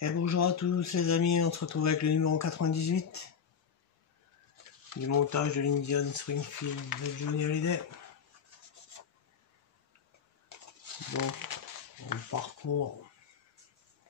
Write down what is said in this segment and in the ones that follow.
Et bonjour à tous les amis, on se retrouve avec le numéro 98 du montage de l'Indian Springfield de Johnny Hallyday. Donc on parcourt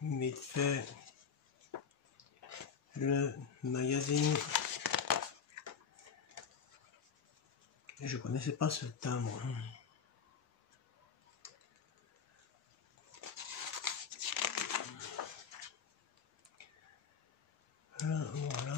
vite fait le magazine. Je connaissais pas ce timbre. Voilà.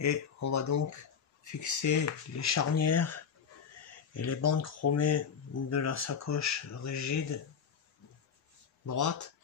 Et on va donc fixer les charnières et les bandes chromées de la sacoche rigide droite.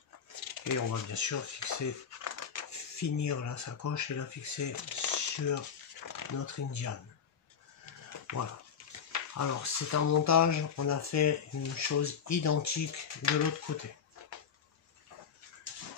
Et on va bien sûr finir la sacoche et la fixer sur notre Indian. Voilà. Alors c'est un montage, on a fait une chose identique de l'autre côté.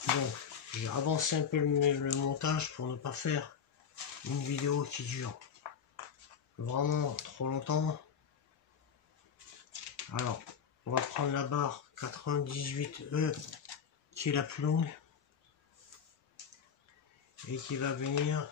Donc j'ai avancé un peu le montage pour ne pas faire une vidéo qui dure vraiment trop longtemps. Alors on va prendre la barre 98E qui est la plus longue et qui va venir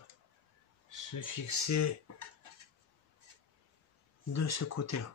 se fixer de ce côté là.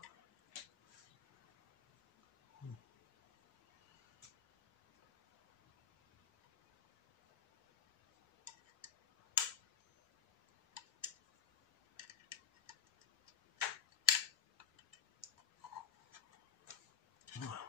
Voilà.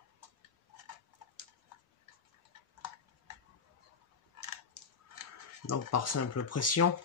Donc par simple pression,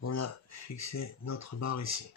on a fixé notre barre ici.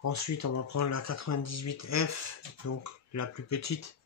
Ensuite on va prendre la 98F, donc la plus petite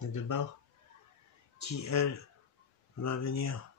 des deux barres, qui elle va venir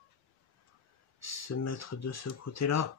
se mettre de ce côté là.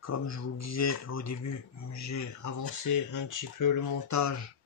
Comme je vous le disais au début, j'ai avancé un petit peu le montage.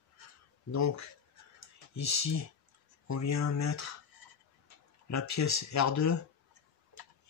Donc ici on vient mettre la pièce R2,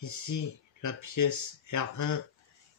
ici la pièce R1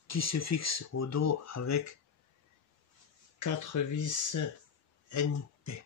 qui se fixe au dos avec 4 vis NP.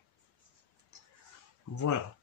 Voilà.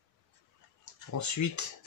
Ensuite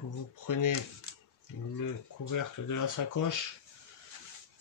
vous prenez le couvercle de la sacoche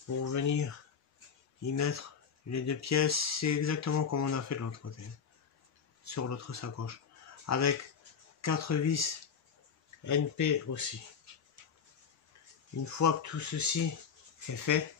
pour venir y mettre les deux pièces. C'est exactement comme on a fait de l'autre côté, sur l'autre sacoche, avec 4 vis NP aussi. Une fois que tout ceci est fait,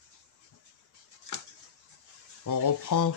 on reprend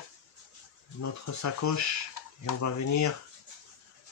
notre sacoche et on va venir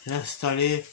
l'installer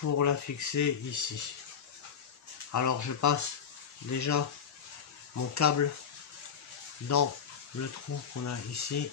pour la fixer ici. Alors je passe déjà mon câble dans le trou qu'on a ici,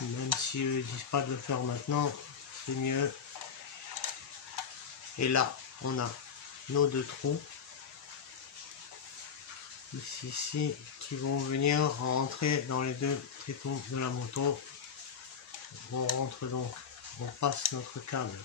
même si eux disent pas de le faire maintenant, c'est mieux. Et là on a nos deux trous ici qui vont venir rentrer dans les deux tritons de la moto. On rentre donc, on passe notre câble,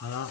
voilà,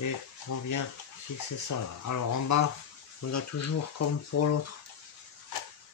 et on vient fixer ça là. Alors en bas on a toujours, comme pour l'autre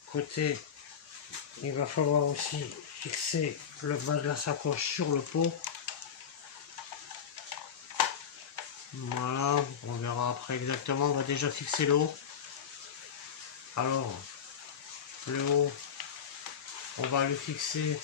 côté, il va falloir aussi fixer le bas de la sacoche sur le pot. Voilà, on verra après exactement. On va déjà fixer le haut. Alors le haut, on va le fixer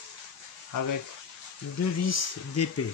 avec deux vis d'épée.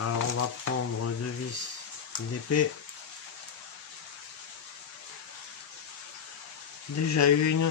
Alors on va prendre deux vis d'épée. Déjà une.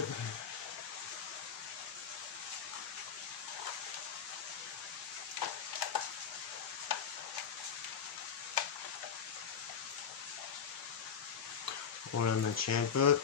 On la maintient un peu,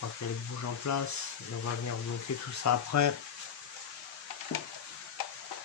pas qu'elle bouge en place, et on va venir bloquer tout ça après.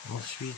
Ensuite,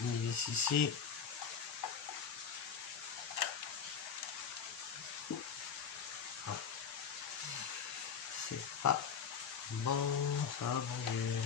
une vis ici. Ah. C'est pas bon, ça va bouger.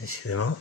Décidément.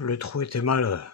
Le trou était mal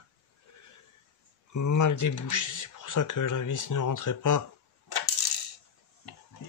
débouché, c'est pour ça que la vis ne rentrait pas.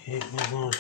Et maintenant,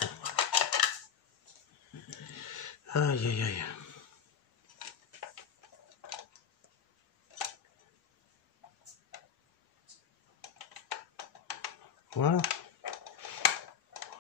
aïe aïe aïe. Voilà.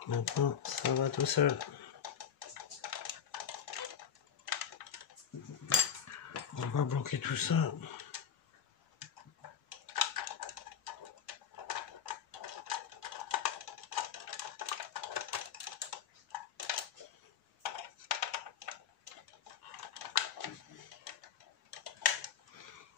Maintenant, ça va tout seul. On va bloquer tout ça.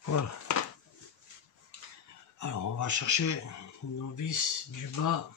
Voilà. Alors, on va chercher nos vis du bas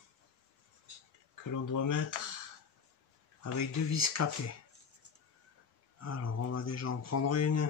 que l'on doit mettre avec 2 vis capées. Alors, on va déjà en prendre une.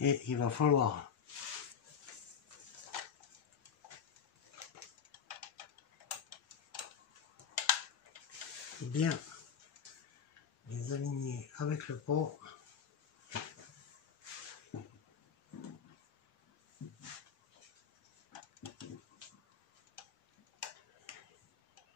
Et il va falloir bien les aligner avec le pot.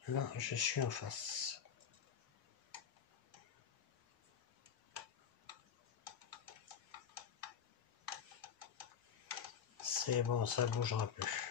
Là, je suis en face. C'est bon, ça bougera plus.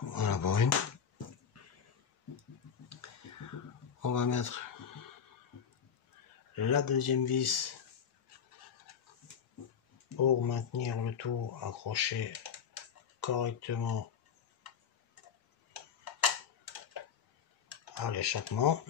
Voilà pour une. On va mettre la deuxième vis pour maintenir le tout accroché correctement à l'échappement.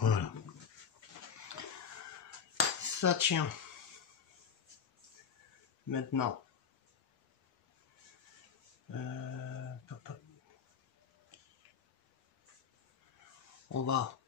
Voilà. Ça tient. Maintenant, on va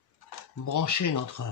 brancher notre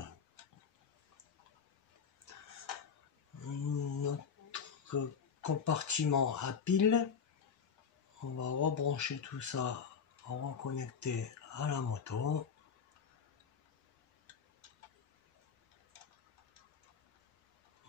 compartiment à pile. On va rebrancher tout ça, reconnecter à la moto.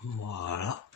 Voilà.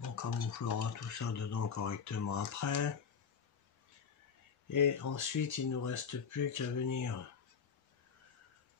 On camouflera tout ça dedans correctement après. Et ensuite, il ne nous reste plus qu'à venir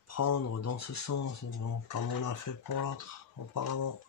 prendre dans ce sens, donc, comme on a fait pour l'autre auparavant,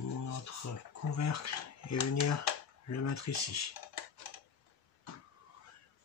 notre couvercle et venir le mettre ici.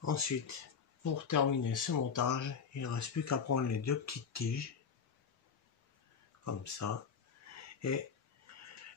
Ensuite, pour terminer ce montage, il ne reste plus qu'à prendre les deux petites tiges, comme ça, et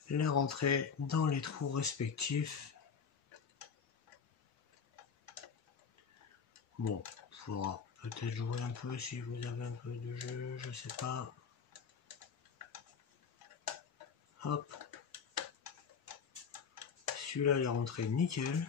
les rentrer dans les trous respectifs. Bon, il faudra peut-être jouer un peu si vous avez un peu de jeu, je sais pas. Hop. Celui-là, il est rentré nickel.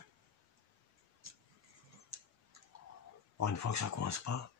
Bon, une fois que ça coince pas,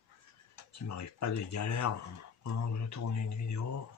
qu'il m'arrive pas des galères pendant que je tourne une vidéo,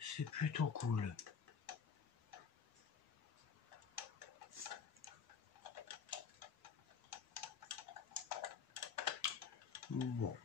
c'est plutôt cool. Bon.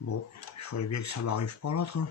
Bon, il fallait bien que ça m'arrive pour l'autre. Hein.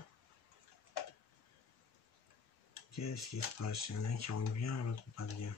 Qu'est-ce qui se passe? Il y en a un qui rentre bien, l'autre pas bien.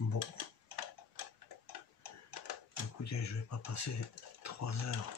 Bon. Écoutez, je vais pas passer 3 heures.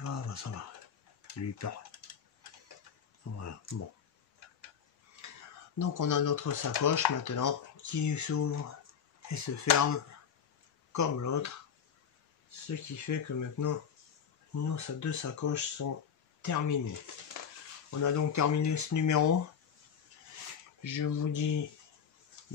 Ah bah ça va. Lui peur. Voilà, bon. Donc on a notre sacoche maintenant qui s'ouvre et se ferme comme l'autre. Ce qui fait que maintenant nos deux sacoches sont terminées. On a donc terminé ce numéro. Je vous dis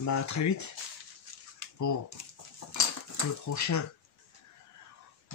à très vite pour le prochain.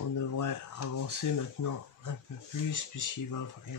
On devrait avancer maintenant un peu plus puisqu'il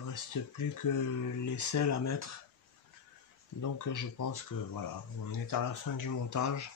reste plus que les selles à mettre. Donc je pense que voilà, on est à la fin du montage.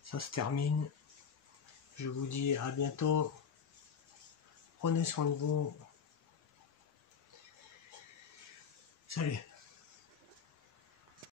Ça se termine. Je vous dis à bientôt. Prenez soin de vous. Salut.